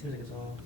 Seems like it's all.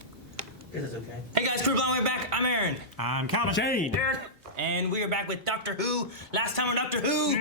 I guess it's okay. Hey guys, Crew Blonde, we're back. I'm Aaron. I'm Calvin. Shane. Eric. And we are back with Doctor Who. Last time on Doctor Who.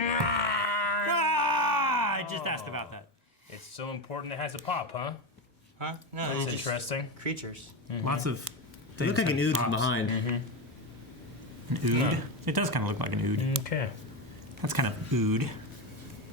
I just asked about that. It's so important it has a pop, huh? Huh? No, That's it's interesting. just creatures. Lots of. They look like an ood from behind. An ood? Yeah. It does kind of look like an ood. Okay. That's kind of ood.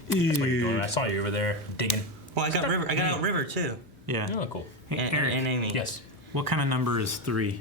That's what you're doing. I saw you over there digging. Well, I got River. I got out River too. Yeah. You look cool. Hey, And, Eric, and Amy. Yes. what kind of number is 3?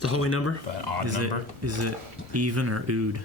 The holy number? But an odd Is number. it even or ood?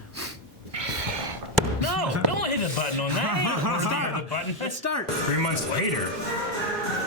No, don't hit the button on that. Let's start the button. Let's start. 3 months later.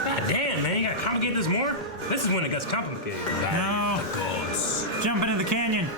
God damn, man, you gotta complicate this more? This is when it gets complicated. No. The gods. Jump into the canyon.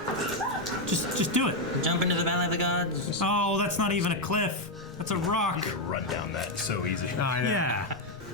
Just do it. Jump into the Valley of the Gods. Oh, that's not even a cliff. That's a rock. You could run down that so easy. I know. Yeah.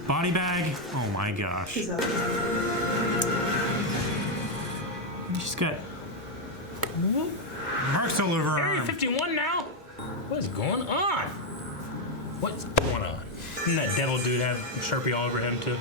Body bag. Oh my gosh. You just got marks all over her Area arm. 51 now? What is going on? What's going on? Didn't that devil dude have Sharpie all over him too?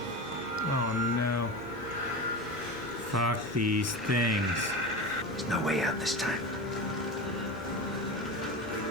Oh no. Fuck these things. There's no way out this time.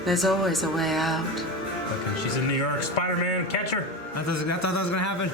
There's always a way out. Okay, she's in New York. Spider-Man, catch her. I thought that was gonna happen.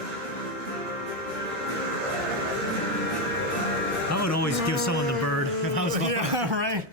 I would always give someone the bird if I was Yeah, right.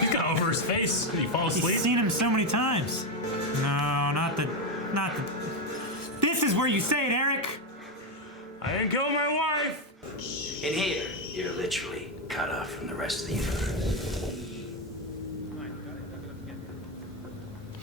He's got over his face. Did he fall asleep? He's seen him so many times. No, not the. This is where you say it, Eric. I didn't kill my wife. In here, you're literally cut off from the rest of the universe.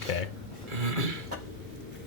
Okay.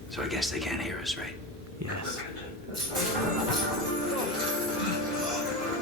So I guess they can't hear us, right? Yes.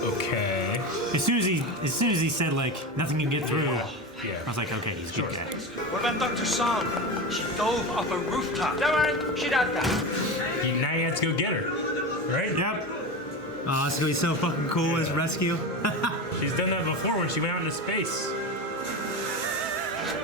Okay. As soon as he said like nothing can get through, I Yeah. was like, okay, he's a good guy. What about Dr. Song? She dove off a rooftop. Don't worry, she does that. Now you have to go get her, right? Yep. Oh, it's gonna be so fucking cool, this rescue. She's done that before when she went out into space.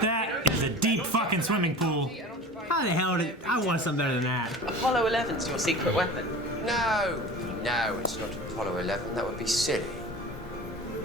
That is a deep fucking swimming pool. How the hell did I want something better than that? Apollo 11's your secret weapon. No, it's not Apollo 11. That would be silly.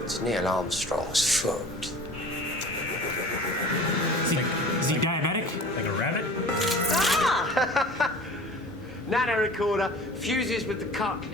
It's Neil Armstrong's foot. Is he diabetic? Like a rabbit? Nano recorder fuses with the cup.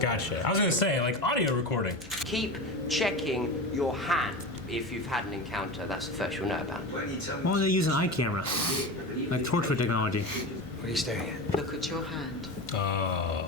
Gotcha. I was gonna say, like audio recording. Keep checking your hand if you've had an encounter. That's the first you'll know about. Why don't they use an eye camera? Like Torchwood technology. What are you staring at? Look at your hand. Oh.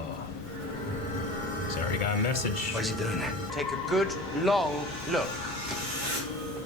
He's already got a message. Why is he doing that? Take a good, long look.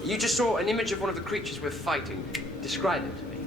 You just saw an image of one of the creatures we're fighting. Describe it to me.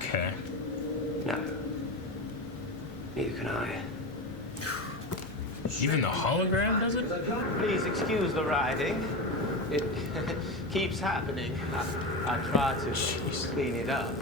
Okay. No. Neither can I. Even the hologram does it? Please excuse the writing. It keeps happening. I try to clean it up.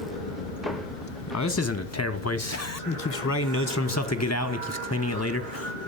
Oh, this isn't a terrible place. He keeps writing notes for himself to get out and he keeps cleaning it later.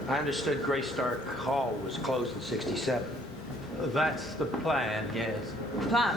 I understood Greystark Hall was closed in '67. That's the plan, yes. Plan?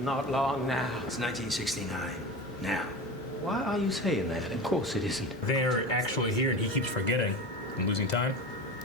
Not long now. It's 1969. Now. Why are you saying that? Of course it isn't. They're actually here and he keeps forgetting and losing time.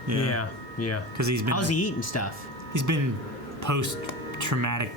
Yeah. Because he's been. How's he eating stuff? He's been post-traumatic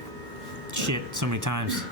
shit so many times.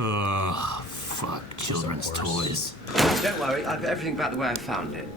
Ugh, fuck children's toys. Don't worry, I've got everything back the way I found it.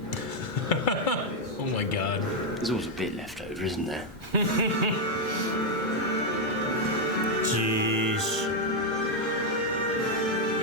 Oh my god. There's always a bit left over, isn't there? Jeez.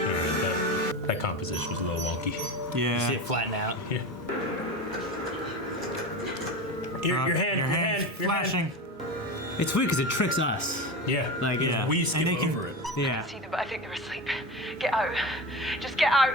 Alright, that composition was a little wonky. Yeah. See it flatten out. Yeah. Your hand. flashing. It's weird because it tricks us. Yeah. Like, Yeah. We skip And they can- over it. Yeah. See them, but I think they're asleep. Get out. Just get out.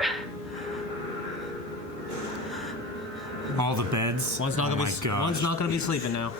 All the beds. One's not Oh gonna my be. gosh. One's not gonna be sleeping now.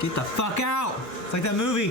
Get the fuck out! It's like that movie.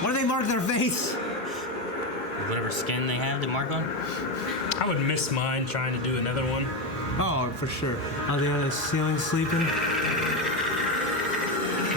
What do they mark their face? Whatever skin they have to mark on. I would miss mine trying to do another one. Oh, for sure. Are they on the ceiling sleeping?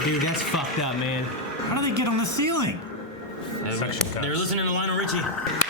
Dude, that's fucked up, man. How do they get on the ceiling? Suction cups. They were listening to Lionel Richie.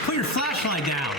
Put your flashlight down.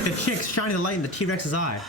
like the chicks shining the light in the T-Rex's eye.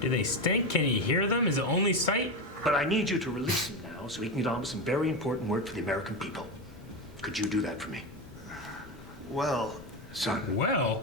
Do they stink? Can you hear them? Is it only sight? But I need you to release him now so he can get on with some very important work for the American people. Could you do that for me? Well, son. Well.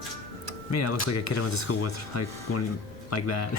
I mean, I look like a kid I went to school with, like going like that.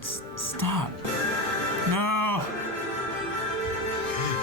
Stop. No.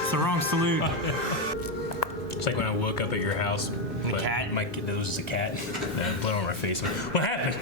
It's the wrong salute. It's like when I woke up at your house. The cat? There was just a cat. Blood on my face. What happened?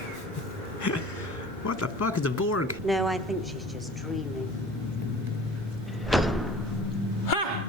What the fuck is a Borg? No, I think she's just dreaming. Huh!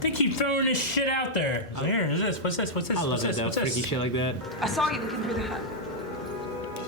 They keep throwing this shit out there. So here, is this? What's this? What's this? I love What's that, this? though. What's Freaky this? shit like that. I saw you looking through the hut.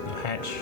No hatch.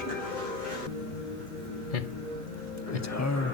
it's her.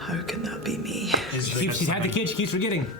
How can that be me? She's had the kid. She keeps forgetting.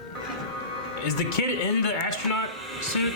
Is the kid in the astronaut suit?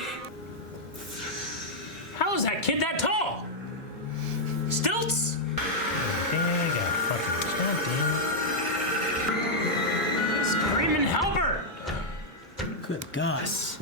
How is that kid that tall? Stilts? Dang, fucking screaming helper! Good gosh.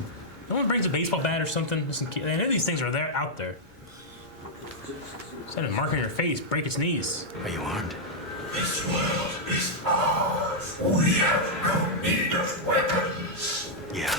No one brings a baseball bat or something. Listen, I know these things are there out there. Send a mark on your face, break its knees. Are you armed? This world is ours. We have no need of weapons. Yeah.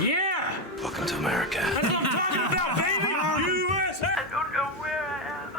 Yeah! Welcome to America. That's what I'm talking about, baby! USA! I don't know where I am.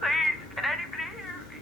Please, can anybody hear me?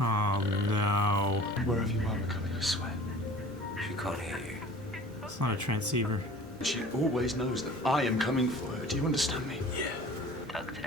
Oh no. Where have you mama coming? I swear. She can't hear you. It's not a transceiver. She always knows that I am coming for her. Do you understand me? Yeah. Doctor.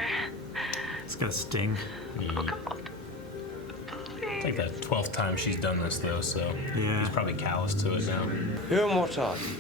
It's got a sting. Oh, come on. It's like the 12th time she's done this, though, so Yeah. he's probably callous to it now. Who and what are you?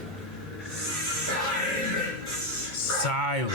Silence.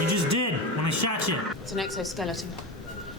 You just did when I shot you. It's an exoskeleton.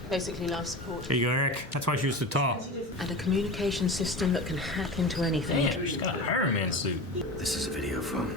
Basically life support. There you go, Eric. That's why she was so tall. And a communication system that can hack into anything. Damn, she's got a Iron Man suit. This is a video phone.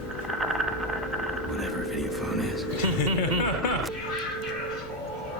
Whatever a video phone is.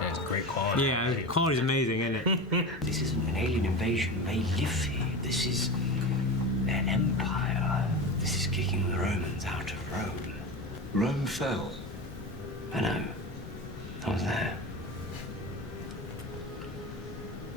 That's great quality. Yeah, the quality's amazing, isn't it? This isn't an alien invasion. They live here. This is their empire. This is kicking the Romans out of Rome. Rome fell. I know. I was there.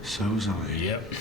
So was I. Yep.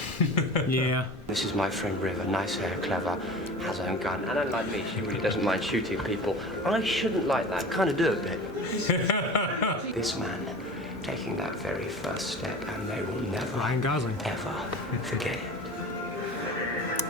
Yeah. This is my friend River, nice hair, clever, has her own gun, and unlike me, she really doesn't mind shooting people. I shouldn't like that, kind of do a bit. This man taking that very first step, and they will never, Ryan Gosling. ever forget it.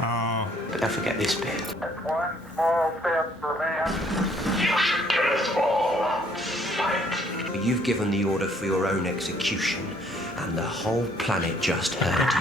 Oh. But don't forget this bit. One small step for man. You should get us all out. Fight. You've given the order for your own execution, and the whole planet just heard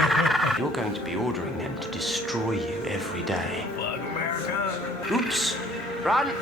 you. You're going to be ordering them to destroy you every day. Fuck America. Oops. Run!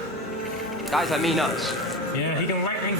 Guys, I mean us. Yeah, he can lightning.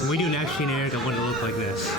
When we do an action Eric, I want it to look like this.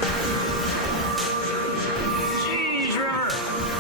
Jeez, River.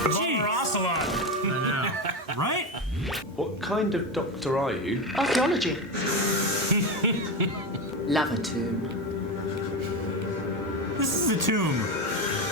Jeez. Ocelot. I know. Right? What kind of doctor are you? Archaeology. Love a tomb. This is a tomb.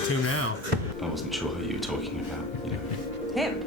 Tomb now. I wasn't sure who you were talking about. You know. Him.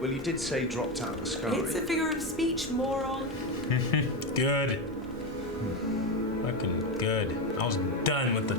Well, you did say dropped out of the sky. It's a figure of speech, moron. Good. Fucking good. I was done with the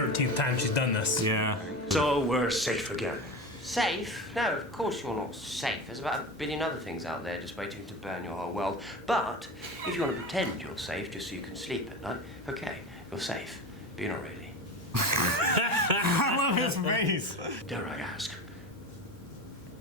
13th time she's done this. Yeah. So we're safe again. Safe? No, of course you're not safe. There's about a billion other things out there just waiting to burn your whole world. But if you want to pretend you're safe just so you can sleep at night, okay, you're safe. But you're not really. I love his face. Dare I ask,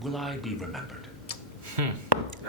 will I be remembered?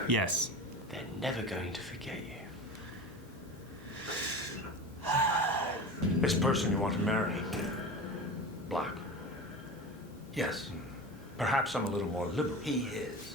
Yes. They're never going to forget you. This person you want to marry, black. Yes. Perhaps I'm a little more liberal. He is.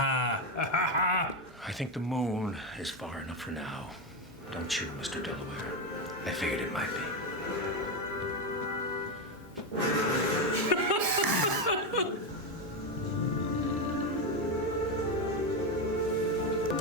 I think the moon is far enough for now. Don't you, Mr. Delaware? I figured it might be.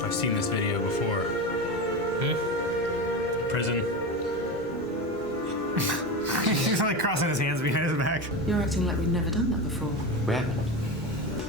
I've seen this video before. Prison. He's like, like crossing his hands behind his back. You're acting like we've never done that before. We haven't.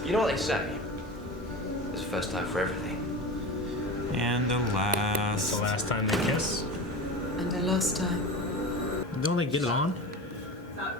You know what they say? There's a first time for everything. And the last time they kiss. And the last time. Don't they get it on?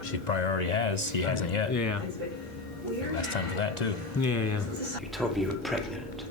She probably already has. He hasn't yet. Yeah. Last time for that too. Yeah. You told me you were pregnant.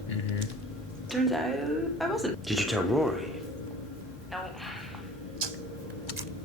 Turns out I wasn't. Did you tell Rory? No.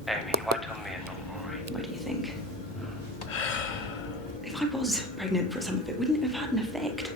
Amy, why tell me and not Rory? What do you think? If I was pregnant for some of it, wouldn't it have had an effect?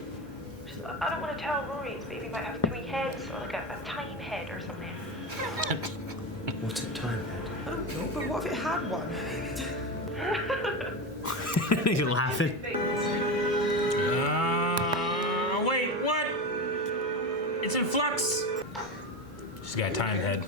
I don't want to tell Rory his baby might have 3 heads, or like a time head or something. What's a time head? I don't know, but what if it had one? He's laughing. Wait, what? It's in flux. She's got a time head.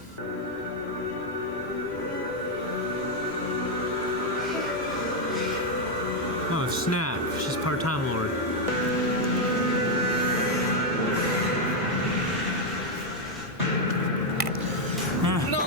Oh, snap. She's part Time Lord.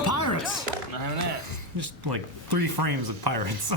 Pirates! Not having that. Just like 3 frames of pirates.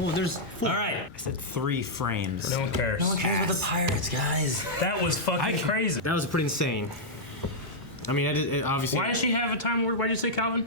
Oh, there's 4. All right. I said 3 frames. No one cares. No one cares about the pirates, guys. That was fucking crazy. That was pretty insane. I mean, it obviously. Why does she have a time lord? Why did you say Calvin?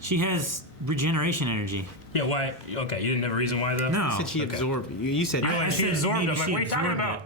She has regeneration energy. Yeah, why? Okay, you didn't have a reason why though? No. You said she absorbed. You said. I she said absorbed maybe them. Like, she what are you talking absorbed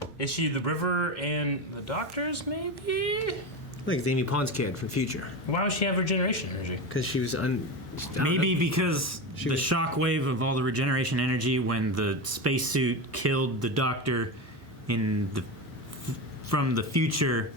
about? Is she the river and the doctors, maybe? Like Amy Pond's kid from Future. Why would she have regeneration energy? Because she was Maybe because the shockwave of all the regeneration energy when the spacesuit killed the doctor from the future,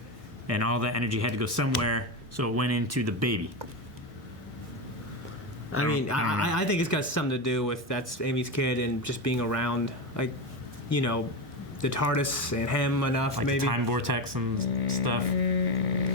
and all that energy had to go somewhere, so it went into the baby. I mean, I think it's got something to do with that's Amy's kid and just being around, like, you know, the TARDIS and him enough, like maybe. The time vortex and stuff.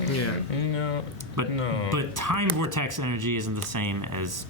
Yeah. No. But time vortex energy isn't the same as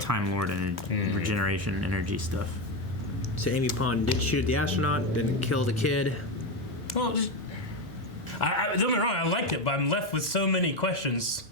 Time Lord and regeneration energy stuff. So Amy Pond did shoot at the astronaut, didn't kill the kid. Well, don't get me wrong, I liked it, but I'm left with so many questions.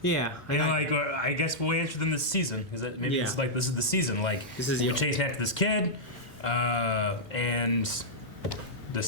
Yeah. I guess we'll answer them this season. Is that maybe it's like this is the season? Like this is we're chasing after this kid, and the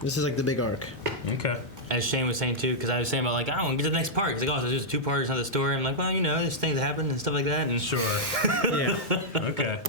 This is like the big arc. Okay. As Shane was saying too, because I was saying about like, I don't get to the next part. Because like, oh, so there's 2 parts of the story. I'm like, well, you know, there's things that happen and stuff like that. And sure. Yeah. Okay.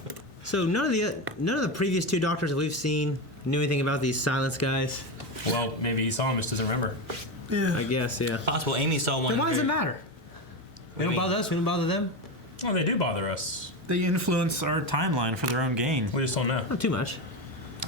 So none of the previous 2 doctors that we've seen knew anything about these silence guys. Well, maybe he saw him, just doesn't remember. Yeah. I guess, yeah. Possible. Amy saw one. Then why does it matter? They don't bother us. We don't bother them. Oh, they do bother us. They influence our timeline for their own gain. We just don't know. Not too much.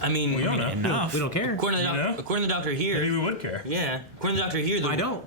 I mean, we don't know. Enough. We don't care. According to the doctor here. Maybe we would care. Yeah. According to the doctor here. I don't.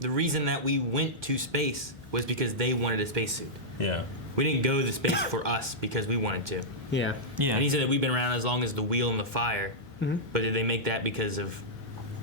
The reason that we went to space was because they wanted a spacesuit. Yeah. We didn't go to space for us because we wanted to. Yeah. Yeah. And he said that we've been around as long as the wheel and the fire. Mm-hmm. But did they make that because of,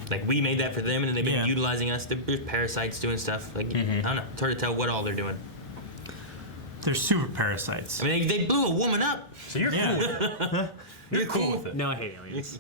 like, we made that for them and then they've been utilizing us? There's parasites doing stuff. Like, I don't know. It's hard to tell what all they're doing. They're super parasites. I mean, they blew a woman up. So you're cool with it. You're cool with it. No, I hate aliens.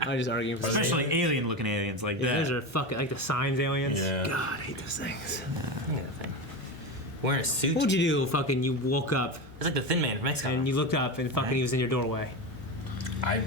I'm just arguing for Especially alien-looking aliens like that. Those are fucking like the Signs aliens. Yeah. God, I hate those things. Wearing a suit. What would you do? Fucking, you woke up. It's like the Thin Man from Mexico. And you looked up and fucking he was in your doorway. I'd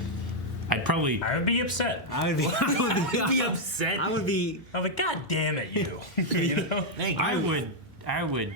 would be upset. I would be upset. I would be. I'm like, God damn it, you. You know? I would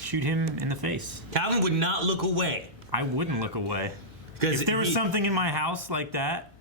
shoot him in the face. Calvin would not look away. I wouldn't look away. If there was something in my house like that,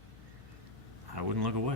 I wouldn't look away.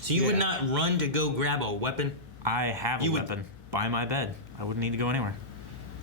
So you would not run to go grab a weapon? I have a weapon by my bed. I wouldn't need to go anywhere.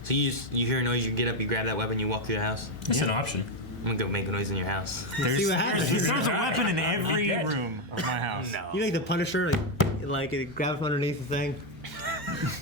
So you hear a noise, you get up, you grab that weapon, you walk through the house? That's an option. I'm gonna go make a noise in your house. See what happens. There's a weapon in every room of my house. No. You like the Punisher, like it grabs from underneath the thing.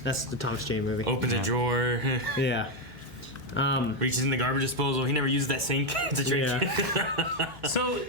That's the Thomas Jane movie. Opens a drawer. Yeah. Reaches in the garbage disposal. He never used that sink to drink. Yeah. So,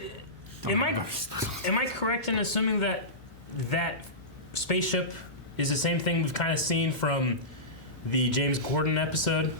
am I correct in assuming that spaceship is the same thing we've kind of seen from the James Gordon episode?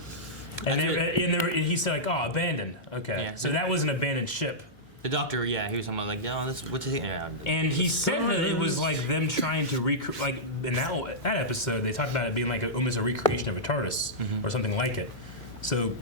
And he said like, oh, abandoned. Okay. Yeah. So that was an abandoned ship. The doctor, yeah, he was talking about like, no, this what's it? Yeah. And he said that it was like them trying to recreate, like in that episode, they talked about it being like almost a recreation of a TARDIS or something like it. So,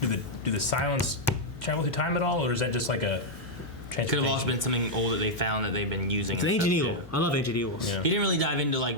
do the silence travel through time at all, or is that just like a Could have also been something old that they found that they've been using. It's an ancient evil. I love ancient evils. Yeah. He didn't really dive into like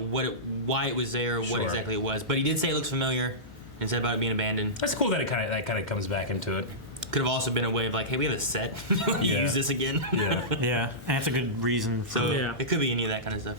why it was there, or what exactly it was, but he did say it looks familiar and said about it being abandoned. That's cool that it kind of comes back into it. Could have also been a way of like, hey, we have a set. You want to use this again? Yeah. That's a good reason. So it could be any of that kind of stuff.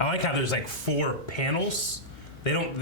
I like how there's like 4 panels. They don't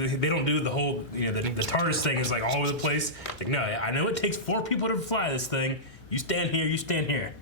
do the whole the TARDIS thing is like all over the place. Like no, I know it takes 4 people to fly this thing. You stand here. You stand here.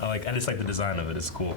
I just like the design of it. It's cool.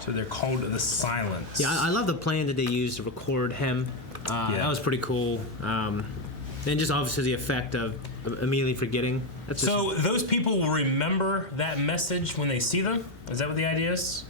So they're called the Silence. Yeah, I love the plan that they used to record him. That was pretty cool. And just obviously the effect of immediately forgetting. So those people will remember that message when they see them? Is that what the idea is?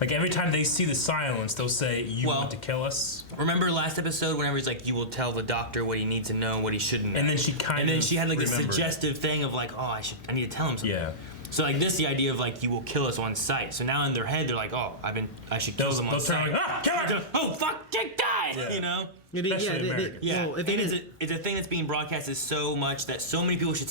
Like every time they see the Silence, they'll say, you want to kill us? Remember last episode whenever he's like, you will tell the doctor what he needs to know, what he shouldn't know. And then she had like this suggestive thing of like, oh, I need to tell him something. Yeah. So like the idea of like, you will kill us on sight. So now in their head, they're like, oh, I should kill them on sight. Like, kill her! Oh, fuck, Jake died! Yeah. You know? Well, it's a thing that's being broadcasted so much that so many people should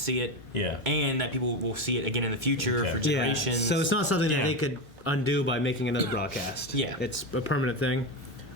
see it. Yeah. And that people will see it again in the future for generations. So it's not something that they could undo by making another broadcast. It's a permanent thing.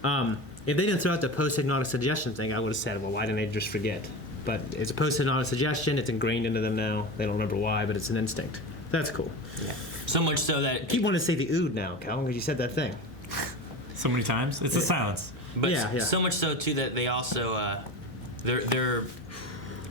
If they didn't throw out the post-hypnotic suggestion thing, I would have said, well, why didn't they just forget? But it's a post-hypnotic suggestion. It's ingrained into them now. They don't remember why, but it's an instinct. That's cool. Yeah. So much so that... I keep wanting to say the ood now, Cal, because you said that thing. So many times. It's a silence. But so much so, too, that they also... they're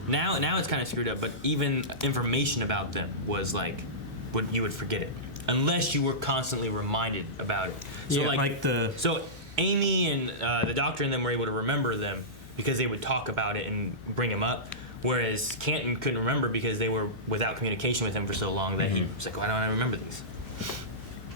now it's kind of screwed up, but even information about them was like... you would forget it. Unless you were constantly reminded about it. So So Amy and the doctor and them were able to remember them because they would talk about it and bring him up. Whereas Canton couldn't remember because they were without communication with him for so long that he was like, why don't I remember these?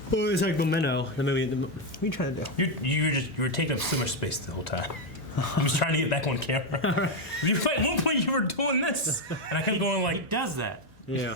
Well, it's like Memento, the movie. What are you trying to do? You were taking up so much space the whole time. I was trying to get back on camera. At one point you were doing this, and I kept going like, he does that. Yeah.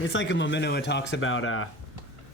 It's like a Memento. It talks about,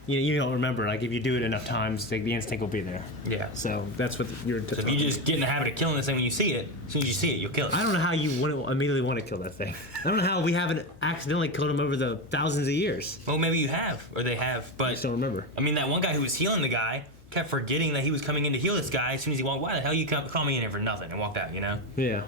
you don't remember. Like if you do it enough times, like, the instinct will be there. Yeah. So that's what you're. So if you just get in the habit of killing this thing when you see it, as soon as you see it, you'll kill it. I don't know how you immediately want to kill that thing. I don't know how we haven't accidentally killed him over the thousands of years. Well, maybe you have, or they have, but I just don't remember. I mean, that one guy who was healing the guy kept forgetting that he was coming in to heal this guy. As soon as he walked, why the hell you call me in here for nothing, and walked out, you know? Yeah.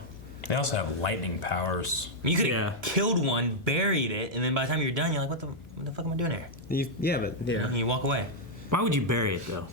They also have lightning powers. You could have killed one, buried it, and then by the time you're done, you're like, what the fuck am I doing here? And you walk away. Why would you bury it though?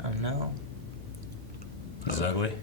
I don't know. It's ugly.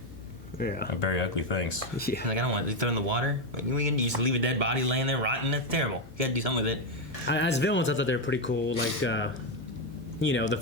Yeah. Very ugly things. Yeah. Like, I don't want to throw in the water. Like, you just leave a dead body laying there rotting. That's terrible. You gotta do something with it. As villains, I thought they were pretty cool. Like, the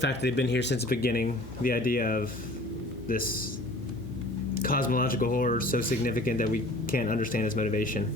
fact that they've been here since the beginning. The idea of this cosmological horror so significant that we can't understand its motivation,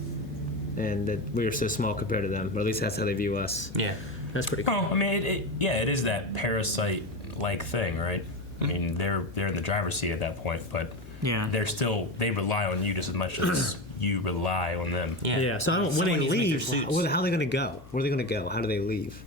and that we are so small compared to them. Or at least that's how they view us. Yeah. That's pretty cool. Well, I mean, it is that parasite-like thing, right? I mean, they're in the driver's seat at that point, but they rely on you just as much as you rely on them. Yeah. So I don't. When they leave, how are they going to go? Where are they going to go? How do they leave?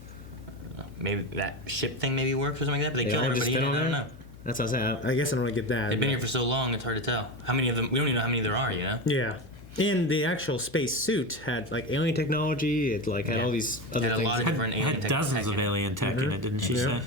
Maybe that ship thing maybe works or something like that, but they kill everybody in it. I don't know. That's what I'm saying. I guess I don't really get that. They've been here for so long, it's hard to tell. How many of them? We don't even know how many there are, you know? Yeah. And the actual space suit had like alien technology. It had all these other things. A lot of different alien had dozens of alien tech in it, didn't she say?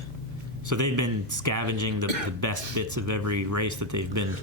So they've been scavenging the best bits of every race that they've been.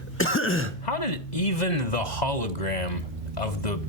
How did even the hologram of the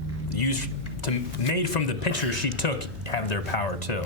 made from the picture she took have their power too?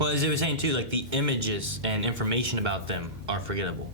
Well, as they were saying too, like the images and information about them are forgettable.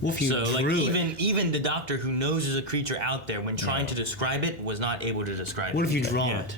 Well, even the doctor who knows there's a creature out there, when trying to describe it, was not able to describe it. What if you draw it?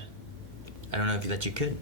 I don't know if you could.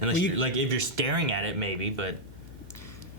Unless if you're staring at it, maybe, but.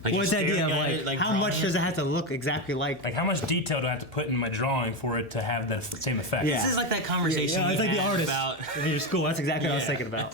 Like what's the idea of how much does it have to look exactly like? Like how much detail do I have to put in my drawing for it to have the same effect? Yeah. This is like that conversation it's like the artist about in your school. That's exactly what I was thinking about.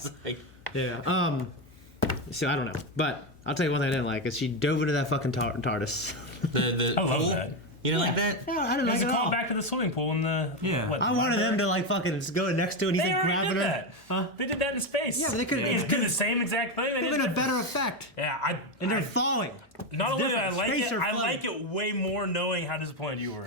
So I don't know, but I'll tell you one thing I didn't like is she dove into that fucking TARDIS. I love that. You didn't like that? No, I didn't There's like a it at call all. back to the swimming pool in the. Yeah. What, I wanted them to like fucking go next to it and he's They like already grabbing did her. that. Huh? They did that in space. Yeah, but they could've- They it did the same exact thing. They It's did been a it better effect. Yeah, And they're thawing. Not only do I different. like Space it, or I flooding. like it way more knowing how disappointed you were.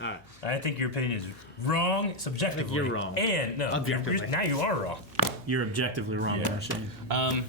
Alright. I think your opinion is wrong, subjectively. you're wrong. And no, Objectively. now you are wrong. You're objectively wrong, Yeah. Shane.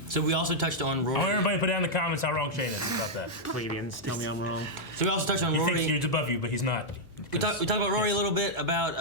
So we also touched on I Rory. want everybody to put down in the comments how wrong Shane is about that. Plebeians, tell me I'm wrong. So we also touched on He Rory. thinks he's above you, but he's not. We talked about Rory a little bit about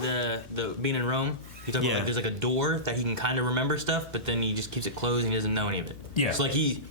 the being in Rome. He talked about like there's like a door that he can kind of remember stuff, but then he just keeps it closed and he doesn't know any of it. Yeah. So like he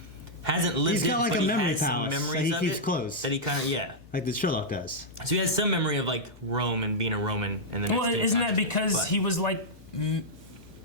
hasn't lived He's got it, like but a he memory has some palace memories that he of keeps it closed. that he kind of Like the Sherlock does. So he has some memory of like Rome and being a Roman and then. Well, isn't that because he was like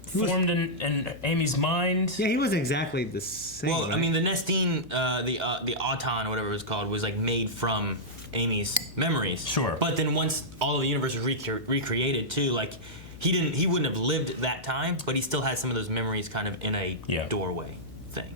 formed in Amy's mind? Yeah, he wasn't exactly the same. Well, I right? mean, the Nestine, the Auton, or whatever it was called, was like made from Amy's memories. Sure. But then once all of the universe was recreated too, like he wouldn't have lived that time, but he still had some of those memories kind of in a doorway thing.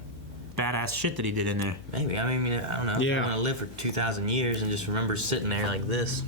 Badass shit that he did in there. Maybe. I mean, I don't know. Yeah. I want to live for 2,000 years and just remember sitting there like this.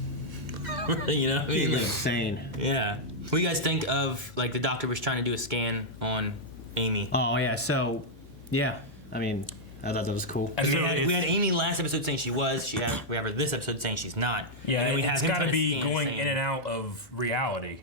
You know what I mean? He's Like, insane. yeah. What do you guys think of like the doctor was trying to do a scan on Amy? Oh yeah, so yeah, I mean, I thought that was cool. We had Amy last episode saying she was. We have her this episode saying she's not. Yeah, and then we have it's him got to trying be scan going saying- in and out of reality,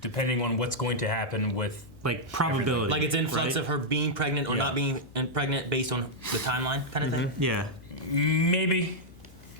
depending on what's going to happen with like probability. Like it's influx right? of her being pregnant or not being pregnant based on the timeline kind of thing, Yeah. Maybe.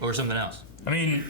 or something else. I mean,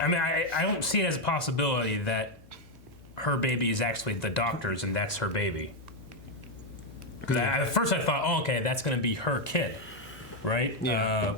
I don't see it as a possibility that her baby is actually the doctor's and that's her baby. Because at first I thought, oh, okay, that's going to be her kid, right? Yeah.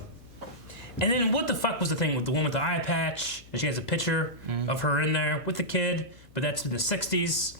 And then what the fuck was the thing with the one with the eye patch? And she has a picture of her in there with the kid, but that's in the 60s.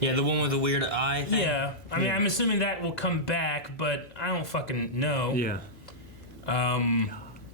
Yeah, the one with the weird eye thing. Yeah. I mean, I'm assuming that will come back, but I don't fucking know. Yeah.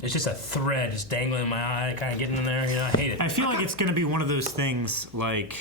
It's just a thread just dangling in my eye, kind of getting in there. You know, I hate it. I feel like it's gonna be one of those things like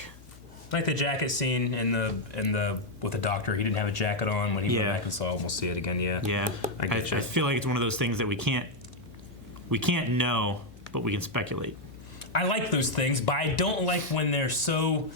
the jacket scene in the with the doctor. He didn't have a jacket on when he went back and saw it. We'll see it again. Yeah. Yeah. I feel like it's one of those things that we can't know, but we can speculate. I like those things, but I don't like when they're so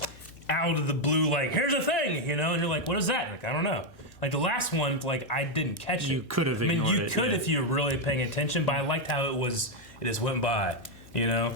out of the blue. Like, here's a thing, you know, and you're like, what is that? Like, I don't know. Like the last one, like I didn't catch it. You could have ignored it. I mean, you could yeah. if you were really paying attention, but I liked how it was. It just went by, you know.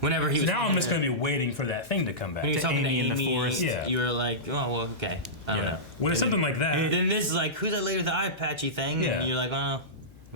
Whenever he So was now I'm just going to be waiting for that thing to come back. When you were talking to Amy, yeah. you were like, oh, well, okay. I don't know. When it's something like that. And then this is like, who's that lady with the eye patchy thing? Yeah. And you're like, well,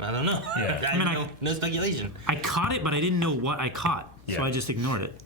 I don't know. Yeah. I mean, no speculation. I caught it, but I didn't know what I caught, so I just ignored it.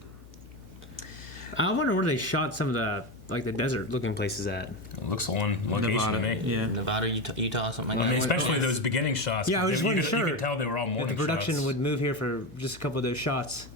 I wonder where they shot some of the desert-looking places at. It looks on location to me. Yeah. Nevada, Utah, something like I mean, that. especially those beginning shots. Yeah, I was just you sure. You could tell they were all If morning the production shots. would move here for just a couple of those shots.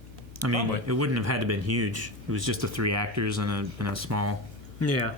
I mean, Probably. it wouldn't have had to been huge. It was just the 3 actors and a small, Yeah.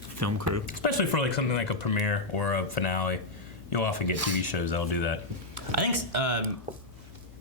film crew. Especially for like something like a premiere or a finale, you'll often get TV shows that'll do that. I think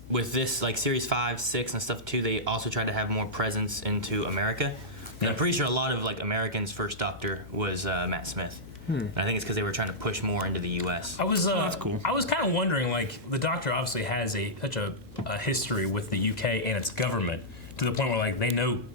with this, like Series 5, 6, and stuff too, they also tried to have more presence into America. And I'm pretty sure a lot of like Americans' first Doctor was Matt Smith. And I think it's because they were trying to push more into the U.S. I was that's cool. I was kind of wondering, like, the Doctor obviously has such a history with the UK and its government to the point where like they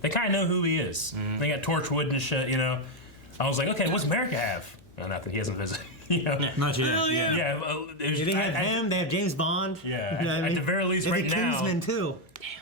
kind of know who he is. They got Torchwood and shit, you know. I was like, okay, what's America have? No, nothing. He hasn't visited. You know? Not yet. Yeah. They have him. They have James Bond. Yeah. You know what I At mean? the very least, They have right the now. Kingsman too.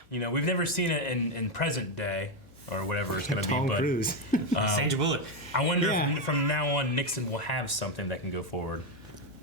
You know, we've never seen it in present day or whatever it's going to be. Tom But Cruise. Sandra Bullock. I wonder Yeah. if from now on Nixon will have something that can go forward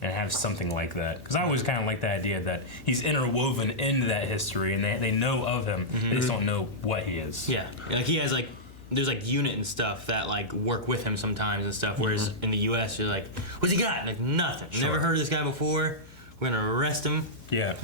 and have something like that. Because I always kind of like the idea that he's interwoven into that history and they know of him. They just don't know what he is. Yeah, like he has like there's like unit and stuff that like work with him sometimes and stuff. Whereas in the U.S. you're like, what's he got? Like nothing. Never heard of this guy before. We're gonna arrest him. Yeah.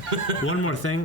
One more thing,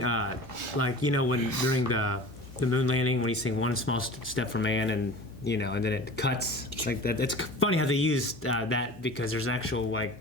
like when during the moon landing when he's saying one small step for man and and then it cuts like that. It's funny how they used that because there's actual like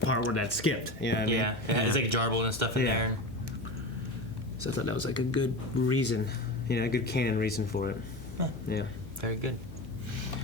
part where that skipped. You know what I mean? Yeah, it's like jarbled and stuff in Yeah. there. So I thought that was like a good reason, a good canon reason for it. Yeah. Very good.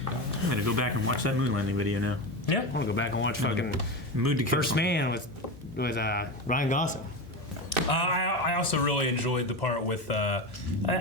I'm gonna go back and watch that moon landing video now. Yeah. I want to go back and watch fucking Mood to Kill First song. Man with with Ryan Gosling. I also really enjoyed the part with, I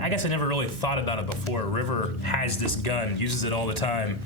guess I never really thought about it before. River has this gun, uses it all the time,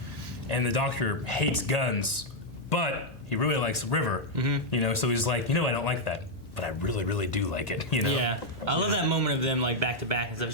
and the Doctor hates guns, but he really likes River. You know, so he's like, I don't like that, but I really, really do like it. You know? Yeah, I love that moment of them like back to back and stuff.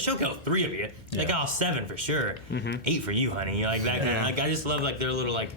She'll kill 3 of you. Like, oh, 7 for sure. 8 for you, honey. Like that. Kind of, like I just love like their little like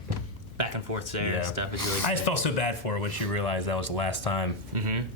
back and forth there and stuff. It's really. I just felt so bad for her when she realized that was the last time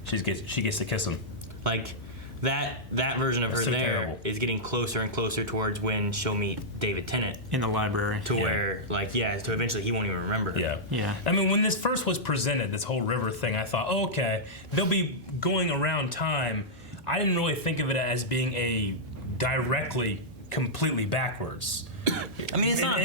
she gets to kiss him. Like that version of her so there terrible. is getting closer and closer towards when she'll meet David Tennant in the library. To where to eventually he won't even remember. Yeah. I mean, when this first was presented, this whole River thing, I thought, oh, okay, they'll be going around time. I didn't really think of it as being a directly, completely backwards. I mean, it's not.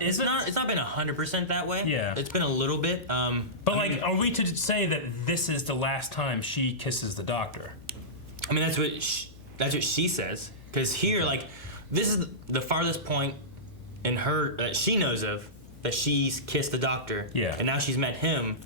It's not been 100% that way. Yeah. It's been a little bit. But are we to say that this is the last time she kisses the Doctor? I mean, that's what she says. Because here, like, this is the farthest point in her that she knows of that she's kissed the Doctor. Yeah. And now she's met him,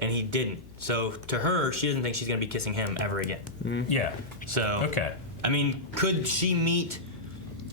and he didn't. So to her, she doesn't think she's gonna be kissing him ever again. Yeah. So. Okay. I mean, could she meet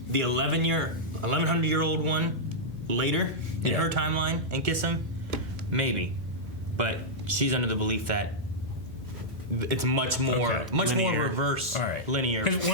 the 1100-year-old one later in her timeline and kiss him? Maybe, but she's under the belief that it's much more reverse linear. Because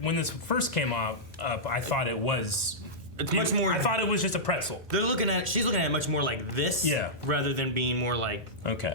when this first came up, I thought it was. It's much more. I thought it was just a pretzel. She's looking at it much more like this, rather than being more like this.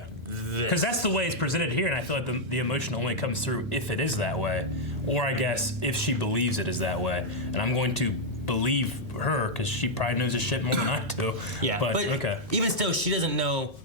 Because that's the way it's presented here, and I feel like the emotion only comes through if it is that way, or I guess if she believes it is that way, and I'm going to believe her because she probably knows this shit more than I do. Yeah, but okay. Even still, she doesn't know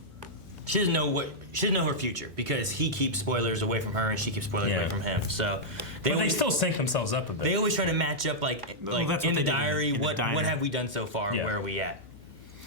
her future because he keeps spoilers away from her and she keeps spoilers away from him. So they still sync themselves up a bit. They always try to match up like in the diary. What have we done so far? Where are we at?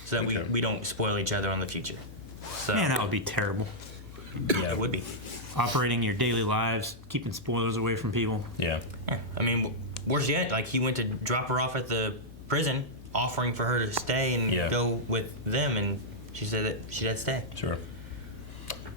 So that we don't spoil each other on the future. So Man, that would be terrible. Yeah, it would be. Operating your daily lives, keeping spoilers away from people. Yeah. I mean, worse yet, like he went to drop her off at the prison, offering for her to stay and go with them, and she said that she'd stay. Sure.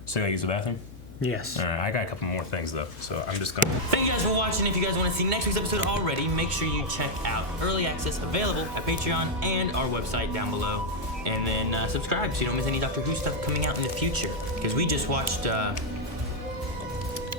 So I use the bathroom? Yes. All right, I got a couple more things though, so I'm just gonna. Thank you guys for watching. If you guys want to see next week's episode already, make sure you check out Early Access available at Patreon and our website down below. And then subscribe so you don't miss any Doctor Who stuff coming out in the future. Because we just watched. What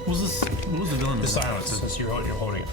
was the villain? The Silence, since you're holding it.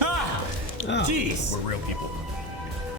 Ah! Jeez! We're real people.